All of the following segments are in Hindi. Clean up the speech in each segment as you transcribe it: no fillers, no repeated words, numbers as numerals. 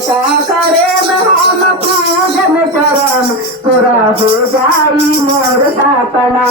चर्चा करे हम पूजन चरण पूरा हो जाई मोर सपना।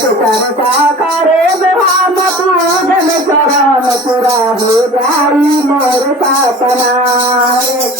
चर्चा करे हम पूजन चरण पूरा हो जाई मोर सपना।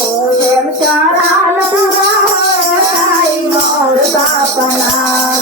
पूजन चरण पूरा हो जाई मोर सपना।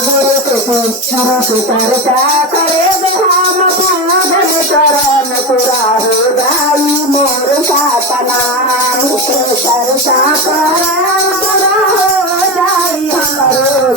गुरु के चर्चा करे हम पूजन चरण पूरा हो जाई मोर सपना। चर्चा करे पूरा हो जाई हमारो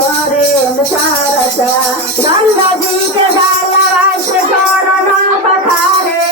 करे चर्चा। गंगा जी के डालवा से चरण पखारे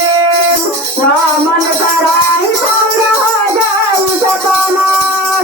मन कराई पूरा हो जाई सपना।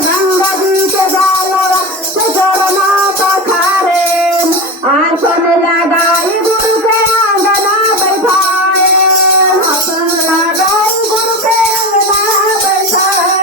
गंगा जी के डालवा से चरण पखारे आसन लगाई गुरु के आंगना बैठाए। आसन लगाई गुरु के आंगना बैठाए।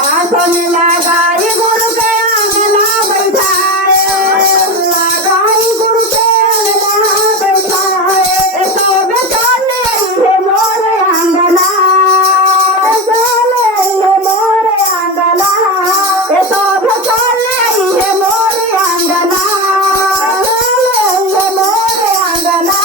आसन लगाई गुरु के आंगना बैठाए। लगाई गुरु के आंगना बैठाए। सब चले है मोर आंगना। चले है मोर आंगना। सब चले है मोर आंगना।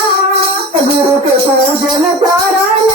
गुरु के पूजन चरण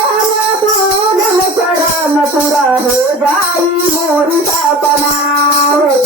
पूजन चरण पूरा हो जाई मोर सपना।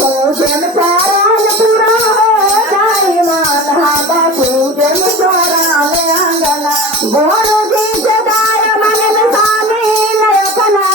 पूजन चरण पूरा हो जाई मन हाबा पूजन चरण आंगना। गुरु जी के दाय मन में स्वामी लयपना।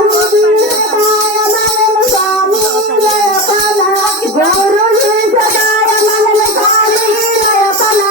गुरु जी के दाय मन में स्वामी लयपना। गुरु जी के दाय मन में स्वामी लयपना।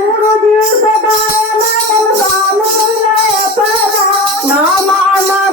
गुरु जी के दाय मन में स्वामी लयपना। नाम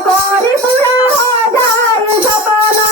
करी पूरा हो जाई सपना।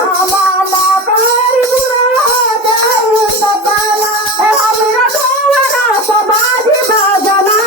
नाम करी पूरा हो जाई सपना। हमरा दुआरा पर बाजी बजना।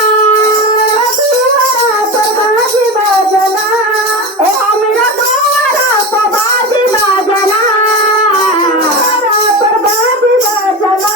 दुआरा पर बाजी बजना। हमरा दुआरा पर बाजी बजना। दुआरा पर बाजी बजना।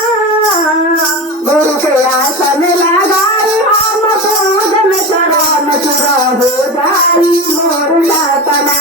गुरु के आसन लगाई हम पूजन चरण पूरा हो जाई मोर सपना।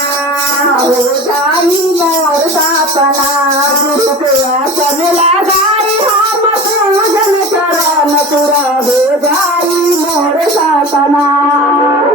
हो जाई मोर सपना। गुरु के आसन लगाई हम पूजन चरण पूरा हो जाई मोर सपना।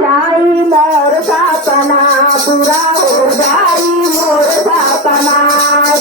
जाई मोर सपना पूरा हो जाई मोर सपना।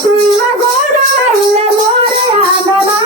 शिव गुरु आइले मोर आंगना।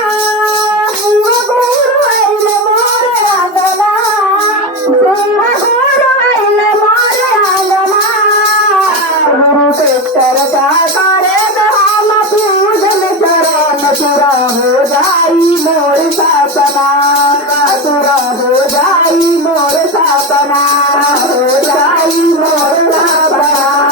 शिव गुरु आइले मोर आंगना। शिव गुरु आइले मोर आंगना। गुरु के चर्चा करे हम पूजन चरण पूरा हो जाई मोर सपना।